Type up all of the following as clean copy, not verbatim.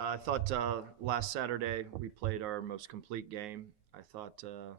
I thought last Saturday we played our most complete game. I thought the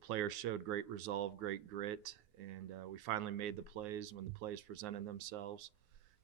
players showed great resolve, great grit, and we finally made the plays when the plays presented themselves.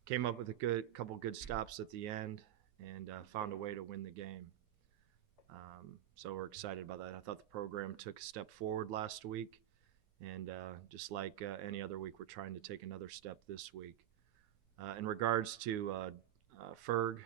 Came up with a couple good stops at the end, and found a way to win the game. So we're excited about that. I thought the program took a step forward last week, and just like any other week, we're trying to take another step this week. In regards to Ferg,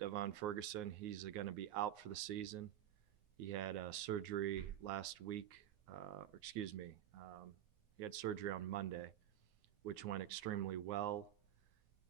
Devon Ferguson, he's going to be out for the season. He had surgery last week, he had surgery on Monday, which went extremely well,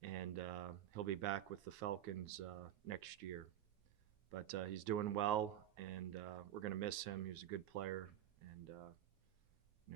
and he'll be back with the Falcons next year. But he's doing well, and we're going to miss him. He was a good player, and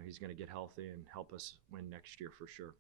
he's going to get healthy and help us win next year for sure.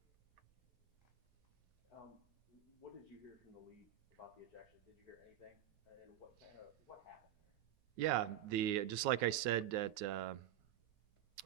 What did you hear from the league about the ejection? Did you hear anything? And what happened there? Yeah, just like I said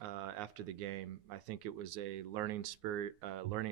after the game, I think it was a learning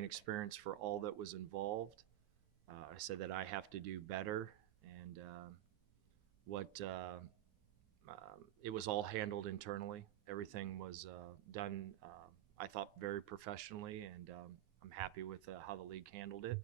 experience for all that was involved. I said that I have to do better, and it was all handled internally. Everything was done, I thought, very professionally, and I'm happy with how the league handled it.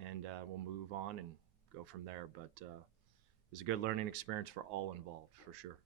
And we'll move on and go from there. But it was a good learning experience for all involved, for sure.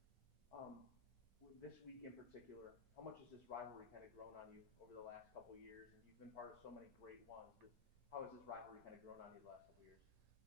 This week in particular, how much has this rivalry kind of grown on you over the last couple of years? And you've been part of so many great ones. But how has this rivalry kind of grown on you the last couple of years?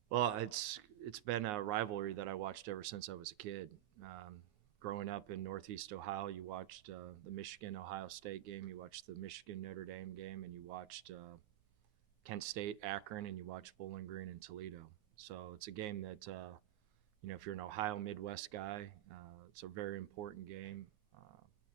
Well, it's been a rivalry that I watched ever since I was a kid. Growing up in Northeast Ohio, you watched the Michigan-Ohio State game, you watched the Michigan-Notre Dame game, and you watched Kent State, Akron, and you watched Bowling Green and Toledo. So it's a game that, if you're an Ohio Midwest guy, it's a very important game.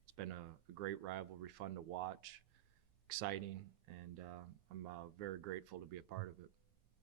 It's been a great rivalry, fun to watch, exciting, and I'm very grateful to be a part of it.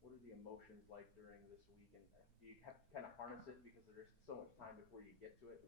What are the emotions like during this week, and do you have to kind of harness it because there's so much time before you get to it?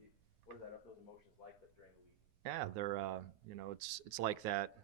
What are those emotions like during the week? Yeah, they're it's like that.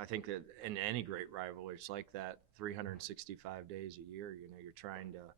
I think that in any great rivalry, it's like that 365 days a year. You're trying to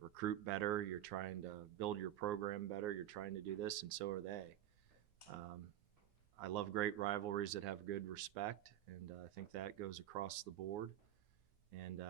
recruit better, you're trying to build your program better, you're trying to do this, and so are they. I love great rivalries that have good respect, and I think that goes across the board. And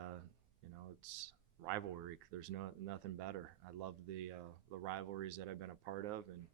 it's rivalry. There's nothing better. I love the rivalries that I've been a part of, and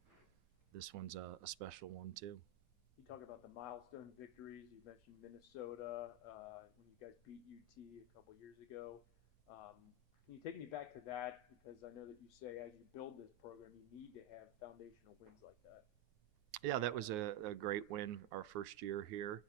this one's a special one too. You talk about the milestone victories. You mentioned Minnesota when you guys beat UT a couple years ago. Can you take me back to that? Because I know that you say as you build this program, you need to have foundational wins like that. Yeah, that was a great win our first year here,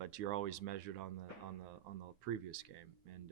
but you're always measured on the previous game. And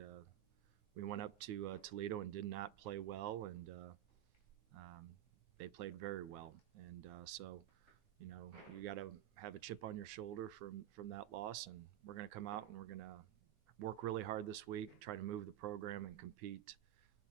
we went up to Toledo and did not play well, and they played very well. And so you got to have a chip on your shoulder from that loss, and we're going to come out and we're going to work really hard this week, try to move the program and compete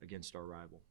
against our rival.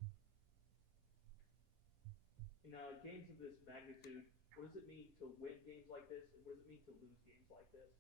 In games of this magnitude, what does it mean to win games like this, and what does it mean to lose games like this?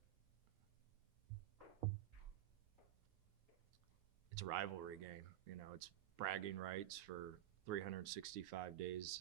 It's a rivalry game. It's bragging rights for 365 days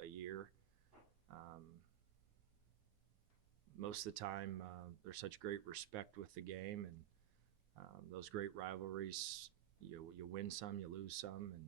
a year. Most of the time, there's such great respect with the game, and those great rivalries, you win some, you lose some, and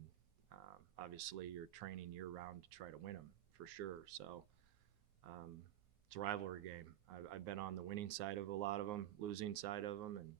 obviously you're training year-round to try to win them, for sure. So it's a rivalry game. I've been on the winning side of a lot of them, losing side of them, and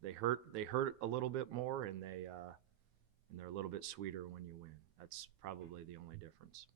they hurt a little bit more, and they're a little bit sweeter when you win. That's probably the only difference.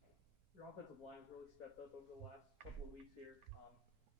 Your offensive line has really stepped up over the last couple of weeks here.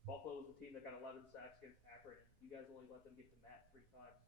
Buffalo was the team that got 11 sacks against Akron. You guys only let them get to Matt 3 times.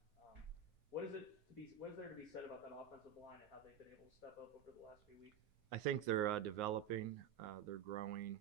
What is there to be said about that offensive line and how they've been able to step up over the last few weeks? I think they're developing, they're growing.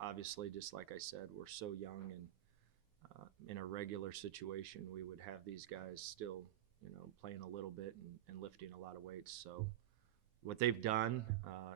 Obviously, just like I said, we're so young, and in a regular situation, we would have these guys still, playing a little bit and lifting a lot of weights. So what they've done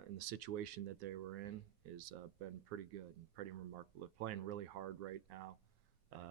in the situation that they were in has been pretty good and pretty remarkable. They're playing really hard right now.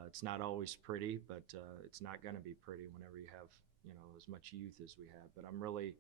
It's not always pretty, but it's not going to be pretty whenever you have, as much youth as we have. But I'm really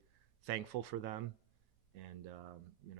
thankful for them, and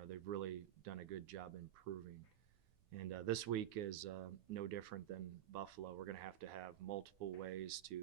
they've really done a good job improving. And this week is no different than Buffalo. We're going to have multiple ways to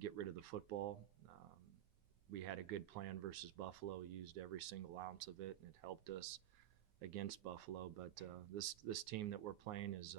get rid of the football. We had a good plan versus Buffalo, used every single ounce of it, and it helped us against Buffalo. But this team that we're playing is,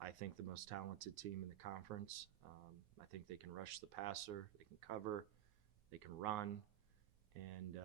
I think, the most talented team in the conference. I think they can rush the passer, they can cover, they can run, and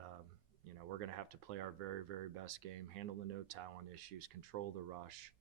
we're going to have to play our very, very best game, handle the no talent issues, control the rush,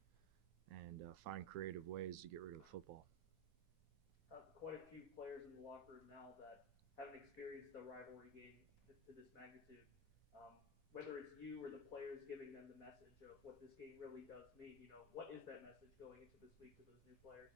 and find creative ways to get rid of the football. Quite a few players in the locker room now that haven't experienced the rivalry game to this magnitude. Whether it's you or the players giving them the message of what this game really does mean, what is that message going into this week to those new players?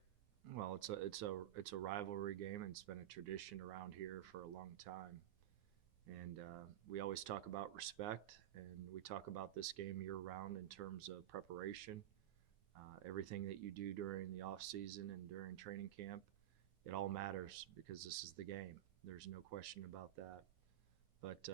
Well, it's a rivalry game, and it's been a tradition around here for a long time. And we always talk about respect, and we talk about this game year-round in terms of preparation. Everything that you do during the off-season and during training camp, it all matters because this is the game. There's no question about that. But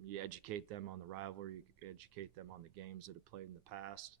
you educate them on the rivalry, you educate them on the games that have played in the past,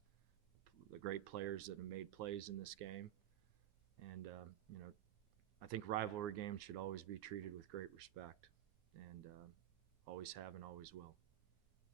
the great players that have made plays in this game. And, I think rivalry games should always be treated with great respect, and always have and always will.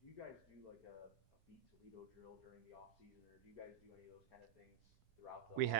Do you guys do like a beat Toledo drill during the off season, or do you guys do any of those kind of things throughout the? We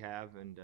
have, and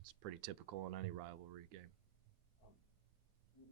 it's pretty typical in any rivalry game.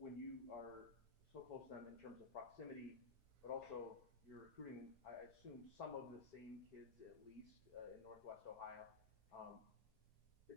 When you are so close to them in terms of proximity, but also you're recruiting, I assume, some of the same kids at least in Northwest Ohio.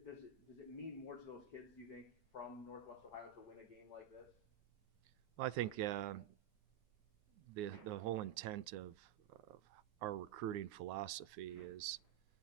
Does it mean more to those kids, do you think, from Northwest Ohio to win a game like this? Well, I think the whole intent of our recruiting philosophy is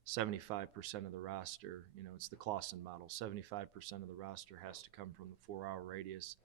75% of the roster. It's the Clausen model. 75% of the roster has to come from the 4-hour radius.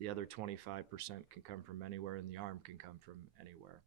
The other 25% can come from anywhere, and the arm can come from anywhere.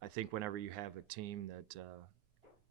I think whenever you have a team that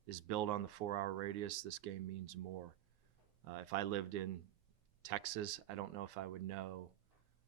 is built on the 4-hour radius, this game means more. If I lived in Texas, I don't know if I would know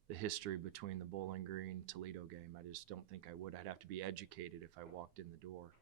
the history between the Bowling Green-Toledo game. I just don't think I would. I'd have to be educated if I walked in the door.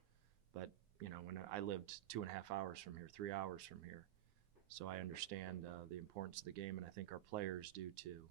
But, when I lived 2.5 hours from here, 3 hours from here, so I understand the importance of the game, and I think our players do too.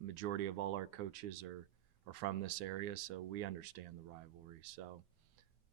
The majority of all our coaches are from this area, so we understand the rivalry. So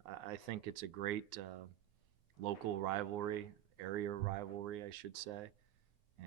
I think it's a great local rivalry, area rivalry, I should say.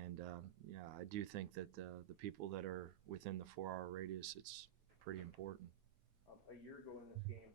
And I do think that the people that are within the 4-hour radius, it's pretty important. A year ago in this game,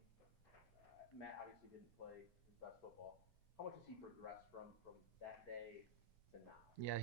Matt obviously didn't play his best football. How much has he progressed from that day to now? Yeah,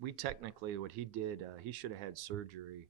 we technically, what he did, he should have had surgery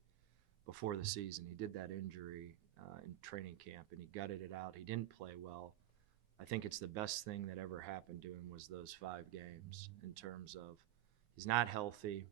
before the season. He did that injury in training camp, and he gutted it out. He didn't play well. I think it's the best thing that ever happened to him was those 5 games in terms of he's not healthy.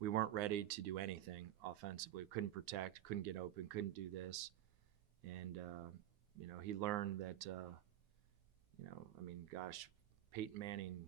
We weren't ready to do anything offensively. We couldn't protect, couldn't get open, couldn't do this. And, he learned that, Peyton Manning,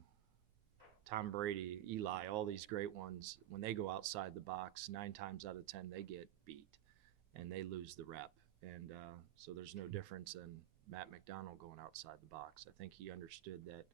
Tom Brady, Eli, all these great ones, when they go outside the box, 9 times out of 10, they get beat and they lose the rep. And so there's no difference in Matt McDonald going outside the box. I think he understood that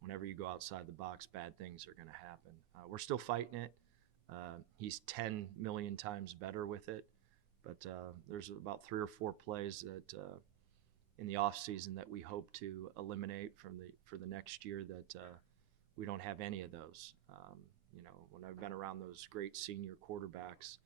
whenever you go outside the box, bad things are going to happen. We're still fighting it. He's 10 million times better with it. But there's about 3 or 4 plays that in the off season that we hope to eliminate for the next year that we don't have any of those. When I've been around those great senior quarterbacks,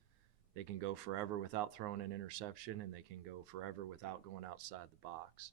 they can go forever without throwing an interception, and they can go forever without going outside the box.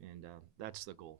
And that's the goal.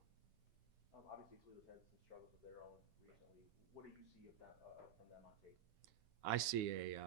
Obviously, Toledo's had some struggles of their own recently. What do you see from them on tape? I see a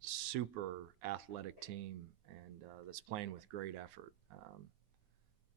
super athletic team and that's playing with great effort.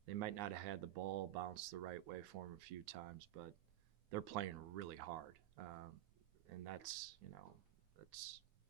They might not have had the ball bounce the right way for them a few times, but they're playing really hard. And that's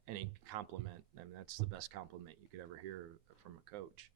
any compliment. I mean, that's the best compliment you could ever hear from a coach.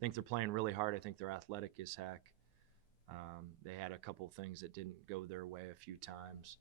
think they're playing really hard. I think they're athletic as heck. They had a couple things that didn't go their way a few times,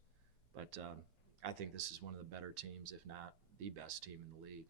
but I think this is one of the better teams, if not the best team in the league.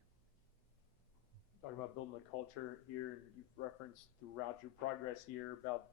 Talking about building the culture here, and you've referenced throughout your progress here about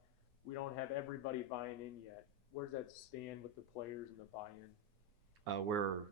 we don't have everybody buying in yet. Where does that stand with the players and the buy-in? We're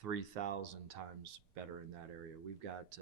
3,000 times better in that area. We've got,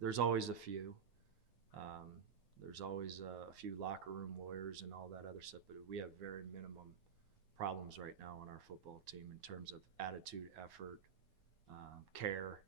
there's always a few. There's always a few locker room lawyers and all that other stuff, but we have very minimum problems right now on our football team in terms of attitude, effort, care,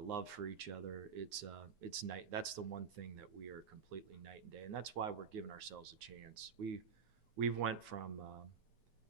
love for each other. It's night. That's the one thing that we are completely night and day, and that's why we're giving ourselves a chance. We've went from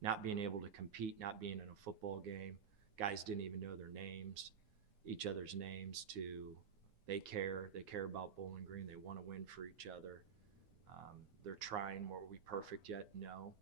not being able to compete, not being in a football game. Guys didn't even know their names, each other's names, to they care about Bowling Green. They want to win for each other. They're trying. Were we perfect yet? No.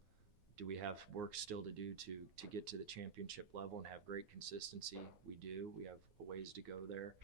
Do we have work still to do to get to the championship level and have great consistency? We do. We have a ways to go there.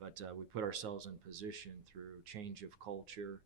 But we put ourselves in position through change of culture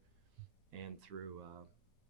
and through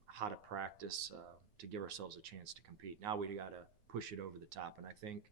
how to practice to give ourselves a chance to compete. Now we got to push it over the top. And I think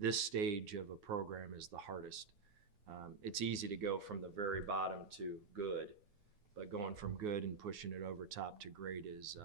this stage of a program is the hardest. It's easy to go from the very bottom to good, but going from good and pushing it over top to great is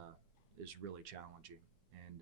really challenging. And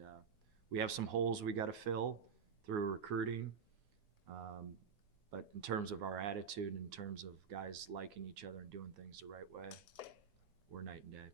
we have some holes we got to fill through recruiting. But in terms of our attitude, in terms of guys liking each other and doing things the right way, we're night and day.